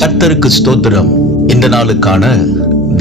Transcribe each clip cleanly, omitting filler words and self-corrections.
கர்த்தருக்கு ஸ்தோத்திரம். இந்த நாளுக்கான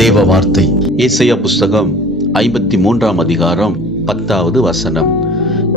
தேவ வார்த்தை ஏசாயா புஸ்தகம் 53 அதிகாரம் 10வது வசனம்.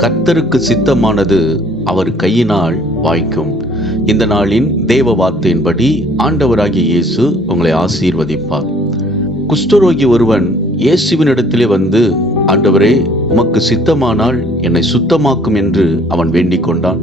கர்த்தருக்கு சித்தமானது அவர் கையினால் வாய்க்கும். இந்த நாளின் தேவ வார்த்தையின்படி ஆண்டவராகிய இயேசு உங்களை ஆசீர்வதிப்பார். குஷ்டரோகி ஒருவன் இயேசுவினிடத்திலே வந்து, ஆண்டவரே, உமக்கு சித்தமானால் என்னை சுத்தமாக்கும் என்று அவன் வேண்டிக் கொண்டான்.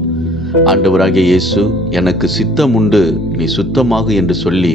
ஆண்டவராகிய இயேசு, எனக்கு சித்தம் உண்டு, நீ சுத்தமாகு என்று சொல்லி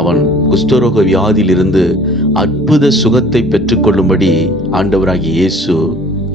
அவன் குஷ்டரோக வியாதியிலிருந்து அற்புத சுகத்தை பெற்றுக்கொள்ளும்படி ஆண்டவராகிய இயேசு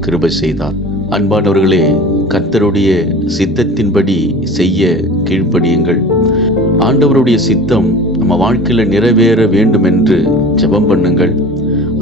கிருபை செய்தார். அன்பானவர்களே, கர்த்தருடைய சித்தத்தின்படி செய்ய கீழ்ப்படியுங்கள். ஆண்டவருடைய சித்தம் நம்ம வாழ்க்கையில் நிறைவேற வேண்டும் என்று ஜெபம் பண்ணுங்கள்.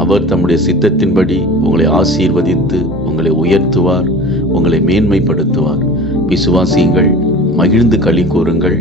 அவர் தம்முடைய சித்தத்தின்படி உங்களை ஆசீர்வதித்து உங்களை உயர்த்துவார், உங்களை மேன்மைப்படுத்துவார். விசுவாசியுங்கள், மகிழ்ந்து களி கூறுங்கள்.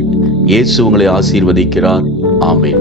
இயேசு உங்களை ஆசீர்வதிக்கிறார். ஆமென்.